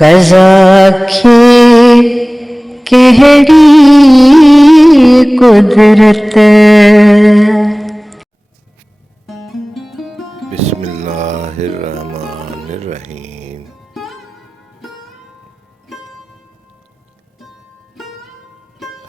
कज़ा खे कहिड़ी कुदरत। बिस्मिल्लाहिर्रहमानिर्रहीम।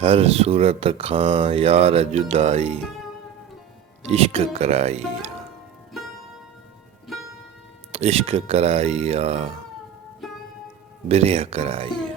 हर सूरत खां यार जुदाई इश्क कराई आ, इश्क कराई आ, बिरह कराई आ।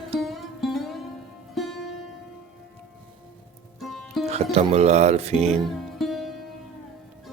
ख़तमुल आरिफ़ीन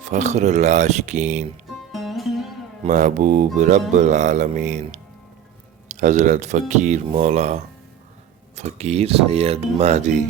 फ़ख़्रुल आशिक़ीन महबूब रब्बुल आलमीन हज़रत फ़कीर मौला फ़कीर सैयद महदी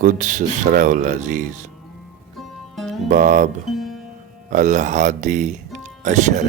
कुद्स सरहुल अज़ीज़ बाब अल हादी अशर।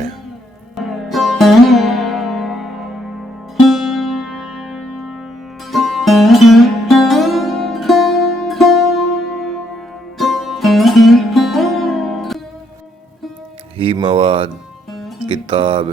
ही मवाद किताब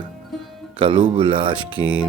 क़ुलूबुल आशिक़ीन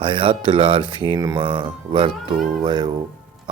हयातुल आरिफ़ीन मां वरितो वियो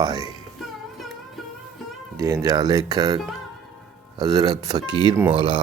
आहे, जंहिंजा लेखक हज़रत फ़कीर मौला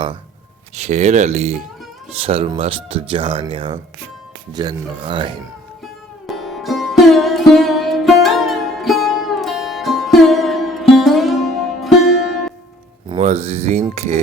शेर अली सरमस्त जहानिया जन आहिनि। मुअज़्ज़िज़ीन खे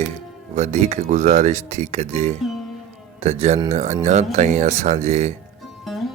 वधीक गुज़ारिश थी कजे त जन अञा ताईं असांजे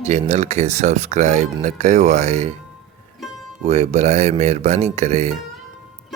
चैनल खे सब्सक्राइब न कयो आहे, उहे बराए महिरबानी करे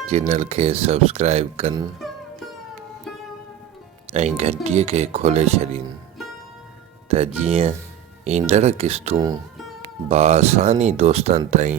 चैनल खे सब्सक्राइब कनि ऐं घंटीअ खे खोले छॾीनि त जीअं ईंदड़ क़िस्तूं बासानी दोस्तनि ताईं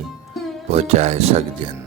पहुचाए सघजनि।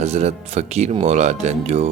हज़रत फ़कीर मौला जन जो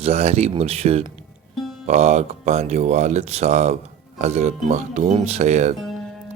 ज़ाहिरी मुर्शिद पाक पंहिंजो वालिद साहब हज़रत मखदूम सैयद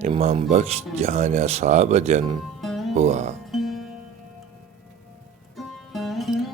इमाम बख्श जहानिया साहब जन हुआ।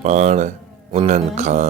पाण उन्हनि खां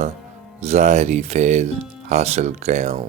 ज़ाहिरी फैज़ हासिल कयऊं।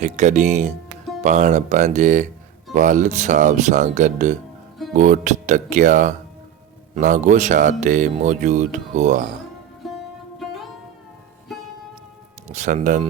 हिकु ॾींहुं पाण पंहिंजे वालिद साहब सां गॾु ॻोठ तकिया नागोशा ते मौजूदु हुआ। संदन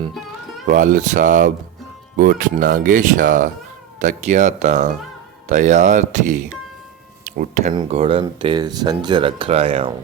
वालिद साहब ॻोठ नागेशा तकिया तां तयार थी उठनि घोड़नि ते संज रखायऊं।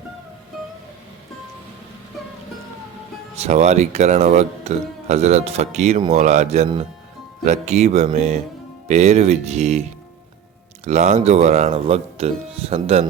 सवारी करण वक़्तु हज़रत फ़कीर मौला जन रकीब में पेर विझी लांग वरण वक़्तु संदन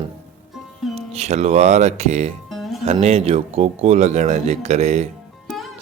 शलवार खे हने जो कोको लॻण जे करे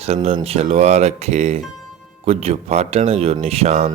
संदन शलवार खे कुझु फाटण जो निशान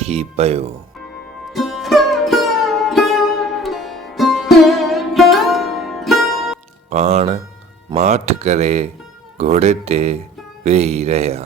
थी पियो। पाण माठ करे घोड़े ते वेही रहिया।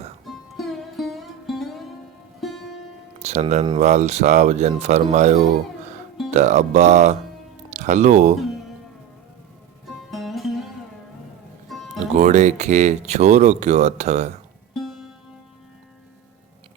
संदन वाल साहब जन फरमायो त अब्बा हलो, घोड़े खे छो रोकियो अथव?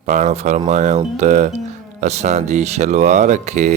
पाण फरमायूं त असांजी शलवार खे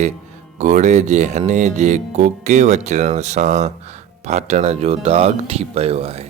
घोड़े जे हने जे कोके वचण सां फाटण जो दाग़ थी पियो आहे।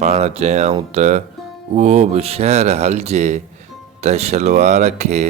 पाण चयऊं त उहो बि शहर हलिजे त शलवार खे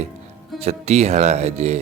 चती हणाइजे।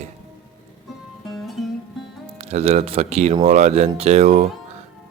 हज़रत फ़कीर मौला जन चयो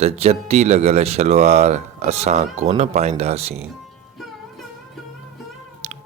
त चती लॻल शलवार असां कोन पाईंदासीं।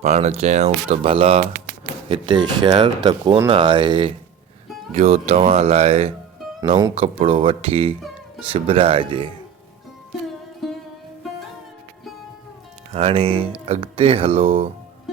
पाण चयऊं त भला हिते शहर त कोन आहे जो तव्हां लाइ नओं कपिड़ो वठी सिबराइजे। हाणे अॻिते हलो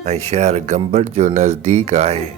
ऐं शहर गंबड़ जो नज़दीक आहे,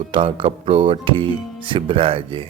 उतां कपिड़ो वठी सिबराइजे।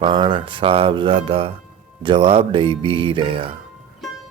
पाण साहिबज़ादा जवाबु ॾेई बीही रहिया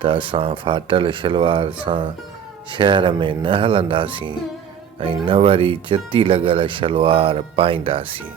त असां फाटल शलवार सां शहर में न हलंदासीं, ऐं न वरी चती लॻल शलवार पाईंदासीं।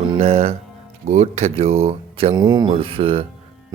उन ॻोठ जो चङो मुड़ुसु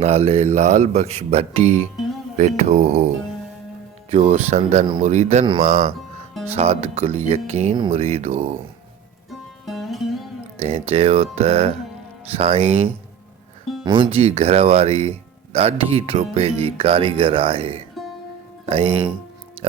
नाले लाल बख़्श भट्टी वेठो हो, जो संदन मुरीदनि मां सादिकुल यकीन मुरीद हो। तंहिं चयो त साईं, मुंहिंजी घरवारी ॾाढी टोपे जी कारीगर आहे ऐं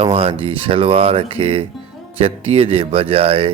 अव्हांजी शलवार खे चतीअ जे बजाए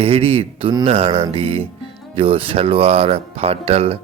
अहिड़ी तुन हणंदी जो शलवार फाटल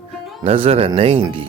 नज़र न ईंदी।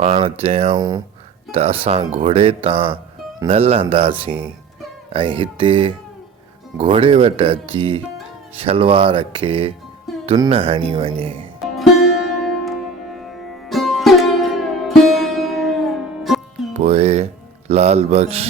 पाण चयऊं त असां घोड़े तां न लहंदासीं ऐं हिते घोड़े वटि अची शलवार खे तुन हणी वञे। पोइ लाल बख़्श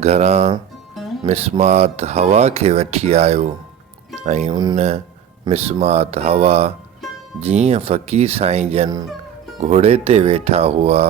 घरां मिसमात हवा खे वठी आयो ऐं उन मिसमात हवा जीअं फ़क़ीर साईं जन घोड़े ते वेठा हुआ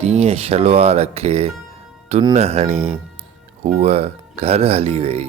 तीअं शलवार खे तुन हणी हूअ घर हली वई।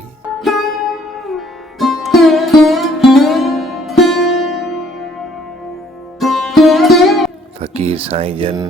फ़क़ीर साईं जन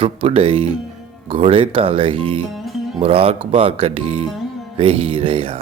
टुप ॾेई घोड़े तां लही मुराक़बा कढी वेही रहिया।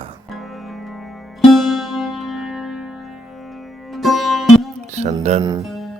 संदन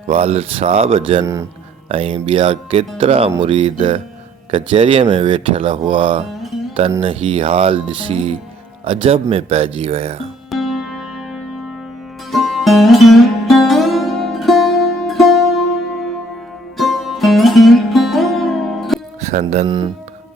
वालिद साहब जन ऐं ॿिया केतिरा मुरीद कचहरीअ में वेठल हुआ तन ही हाल ॾिसी अजब में पइजी विया। संदन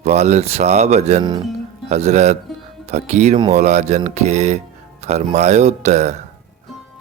वालिद साहब जन हज़रत फ़क़ीर मौला जन खे फरमायो त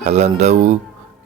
हलंदव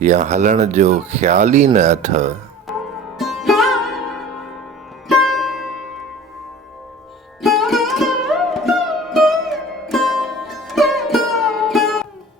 या हलण जो ख़्याल ई न अथव।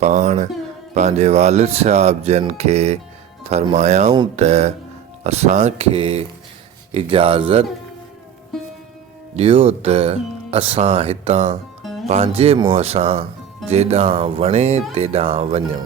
पाण पंहिंजे वालिद साहब जन खे फरमायाऊं त असांखे इजाज़त ॾियो त असां हितां पंहिंजे मुंहं सां जेॾां वणे तेॾां वञूं।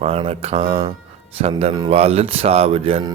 पाण खां संदन वालिद साहब जन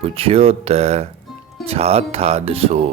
पुछियो त छा था ॾिसो?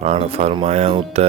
पाण फरमायूं त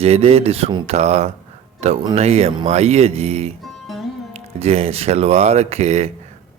जेॾे ॾिसूं था त उन्हीअ माईअ जी जंहिं शलवार खे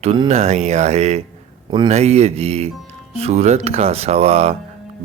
तुन हई आहे उन्हीअ जी सूरत खां सवा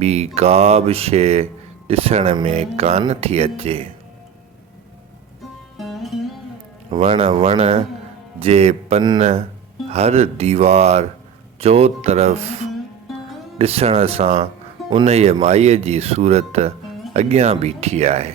ॿी का बि शइ ॾिसण में कान थी अचे। वण जे पन हर दीवार चौतरफ़ ॾिसण सां उन्हीअ माईअ जी सूरत अॻियां बीठी आहे।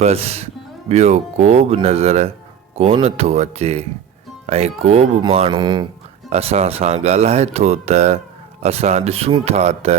बसि ॿियो को बि नज़र कोन थो अचे ऐं को बि माण्हू असां सां ॻाल्हाए थो त असां ॾिसूं था त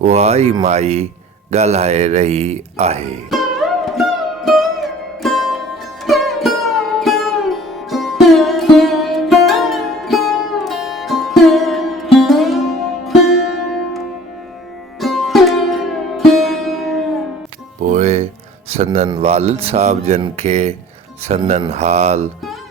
उहा ई माई ॻाल्हाए रही आहे। पोइ संदन वालिद साहब जन खे संदन हाल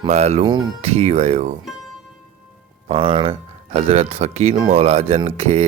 मालूम थी वियो। पाण हज़रत फ़क़ीर मौला जन खे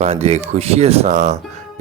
पंहिंजे ख़ुशीअ सां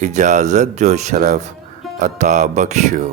इजाज़त जो शरफ़ अता बख़्शियो।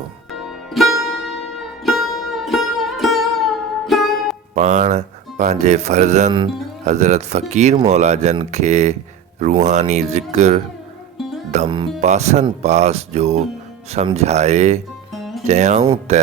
पाण पंहिंजे फ़र्ज़ंद हज़रत फ़क़ीर मौला जन खे रूहानी ज़िक्र दम पासन पास जो सम्झाए चयाऊं त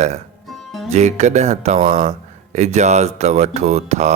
जेकॾहिं तव्हां इजाज़त वठो था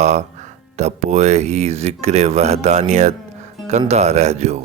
त पोइ ही ज़िक्र वहदानियत कंदा रहिजो।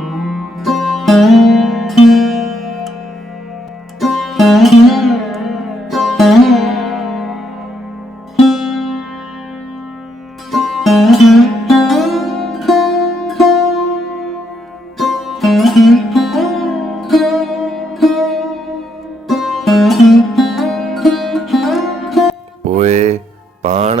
पोइ पाण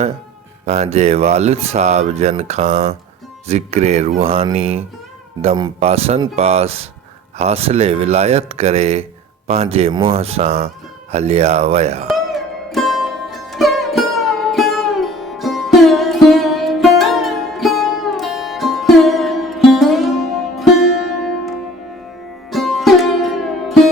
पंहिंजे वालिद साहिब जन खां ज़िक्रे रूहानी दम पासन पास हासिले विलायत करे पंहिंजे मुंहं सां हलिया विया।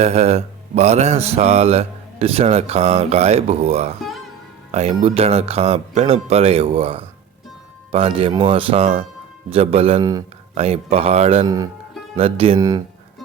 ॾह 12 साल ॾिसण खां ग़ाइबु हुआ ऐं ॿुधण खां पिणु परे हुआ। पंहिंजे मुंहं सां जबलनि ऐं पहाड़नि, नदियुनि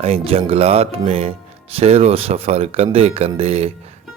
ऐं जंगलात में सैरो सफ़र कंदे कंदे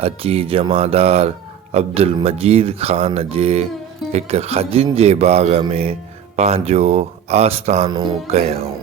अची जमादार अब्दुल मजीद ख़ान जे हिकु खजिन जे बाग़ में पंहिंजो आस्थानो कयऊं।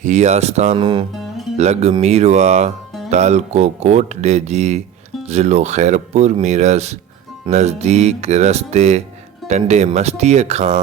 ही आस्थानू लॻ मीरवा तालको कोट ॾे ज़िलो खैरपुर मीरस नज़दीक रस्ते टंडे मस्तीअ खां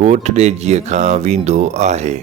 कोट ॾेजीअ खां वेंदो आहे।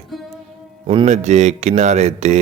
उन जे किनारे ते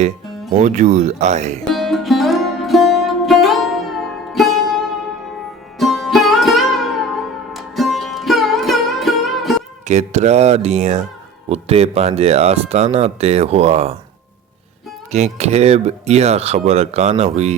मौजूदु आहे। केतिरा ॾींहं उते पंहिंजे आस्थाना ते हुआ। कंहिंखे बि इहा ख़बर कान हुई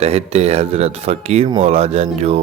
त हिते हज़रत फ़क़ीर मौला जन जो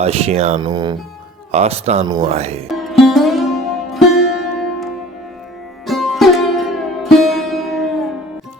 आशियानो आस्थानो आहे।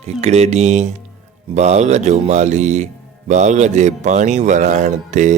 हिकिड़े ॾींहुं बाग़ जो माली बाग़ जे पाणी वराइण ते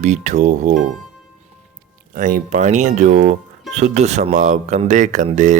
बीठो हो ऐं पाणीअ जो सुध समाव कंदे कंदे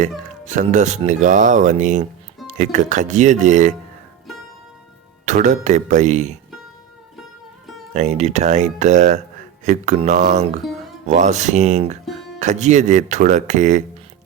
संदसि निगाह वञी हिकु खजीअ जे थुड़ ते पई ऐं ॾिठाई त हिकु नांग वासींग खजीअ जे थुड़ खे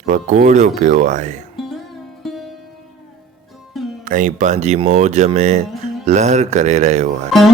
वकोड़ियो पियो आहे ऐं पंहिंजी मौज में लहर करे रहियो आहे।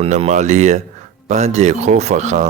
उन मालीअ पंहिंजे ख़ौफ़ खां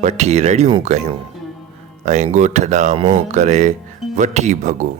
वठी रड़ियूं कयूं ऐं ॻोठ ॾांहुं मुंहुं करे वठी भॻो।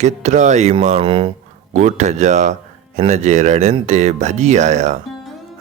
केतिरा ई माण्हू ॻोठ जा हिन जे रड़ियुनि ते भॼी आया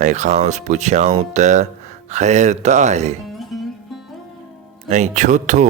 ऐं ख़ांसि पुछियाऊं त ख़ैर त आहे ऐं छो थो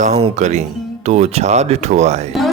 दाऊं करी तो छा ॾिठो आहे।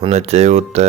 हुन चयो त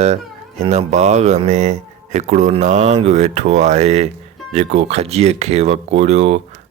हिन बाग़ में हिकिड़ो नांग वेठो आहे जेको खजीअ खे वकोड़ियो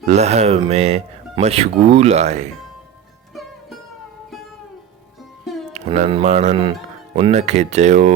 लहर में मशगूल आहे। हुननि माण्हुनि उन खे चयो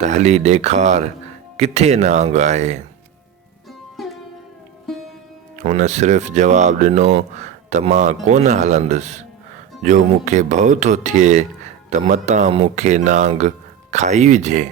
त हली ॾेखार किथे नांग आहे। हुन सिर्फ़ु जवाबु ॾिनो त मां कोन हलंदुसि, जो मूंखे भउ थो थिए त मतां मूंखे नांग खाई विझे।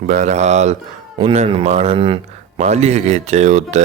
बहरहाल उन्हनि माण्हुनि मालीअ खे चयो त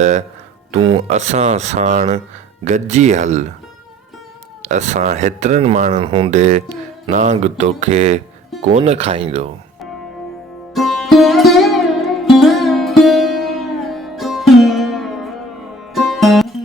तूं असां साण गॾिजी हल, असां हेतिरनि माण्हुनि हूंदे नांग तोखे कोन खाईंदो।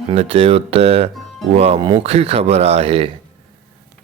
हिन चयो त उहा मूंखे ख़बर आहे,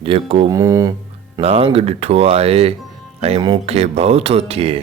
जेको मूं नांग ॾिठो आहे ऐं मूंखे भउ थो थिए।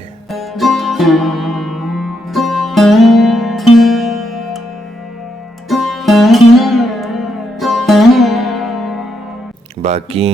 बाक़ी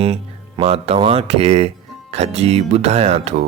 मां तव्हांखे खजी ॿुधायां थो।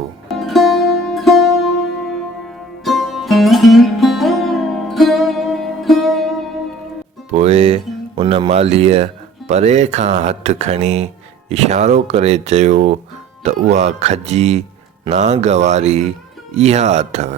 पोइ उन मालीअ परे खां हथु खणी इशारो करे चयो त उहा खजी नांग वारी इहा अथव।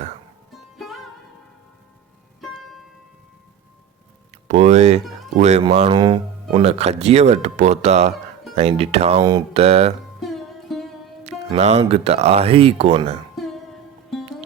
पोइ उहे माण्हू उन खजीअ वटि पहुता ऐं ॾिठाऊं त नांग त आहे ई कोन।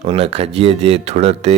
उन खजीअ जे थुड़ ते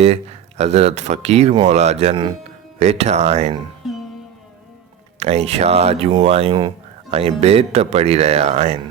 हज़रत फ़क़ीर मौला जन वेठा आहिनि ऐं शाह जूं वायूं ऐं बेत पढ़ी रहिया आहिनि।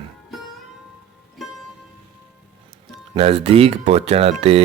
नज़दीक पहुचण ते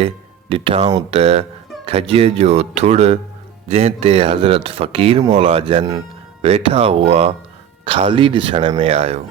ॾिठाऊं त खजीअ जो थुड़ जंहिं ते हज़रत फ़क़ीर मौला जन वेठा हुआ ख़ाली ॾिसण में आयो।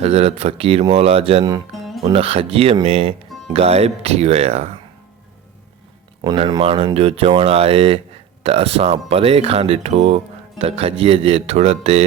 हज़रत फ़क़ीर मौला जन उन खजीअ में ग़ाइब थी विया। उन्हनि माण्हुनि जो चवणु आहे त असां परे खां ॾिठो त खजीअ जे थुड़ ते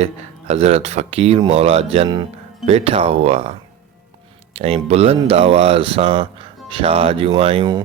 हज़रत फ़क़ीर मौला जन वेठा हुआ ऐं बुलंद आवाज़ सां शाह जूं आयूं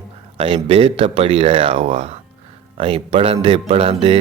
ऐं बेत पढ़ी रहिया हुआ ऐं पढ़ंदे पढ़ंदे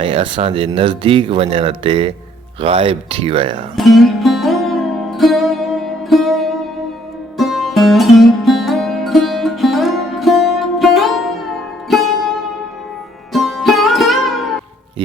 ऐं असांजे नज़दीक वञण ते ग़ाइब थी विया।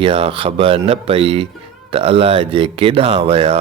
इहा ख़बर न पई त अलाए जे केॾांहुं विया,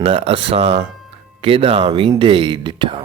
न असां केॾांहुं वेंदे ई ॾिठा।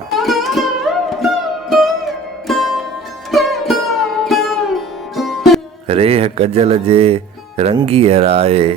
रेह कजल जे रंगीअ राहे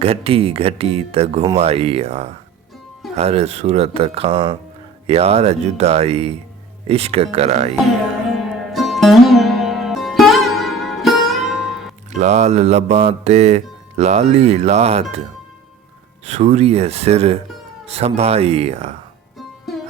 घटी घटी त घुमाई आ। हर सूरत खां यार जुदाई इश्क कराई आ। लाल लबां ते लाली लाहत सूरीअ सिर संभाई आ।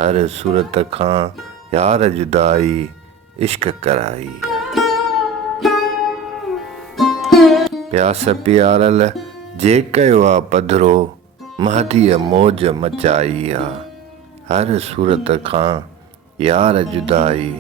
हर सूरत खां यार जुदाई इश्क कराई आ। प्यास पियारल जे कयो आ पधिरो महदीअ मौज मचाई आ। हर सूरत खां यार जुदाई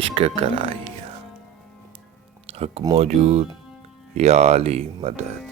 इश्क कराई आ। हक़ मौजूद या अली मदद।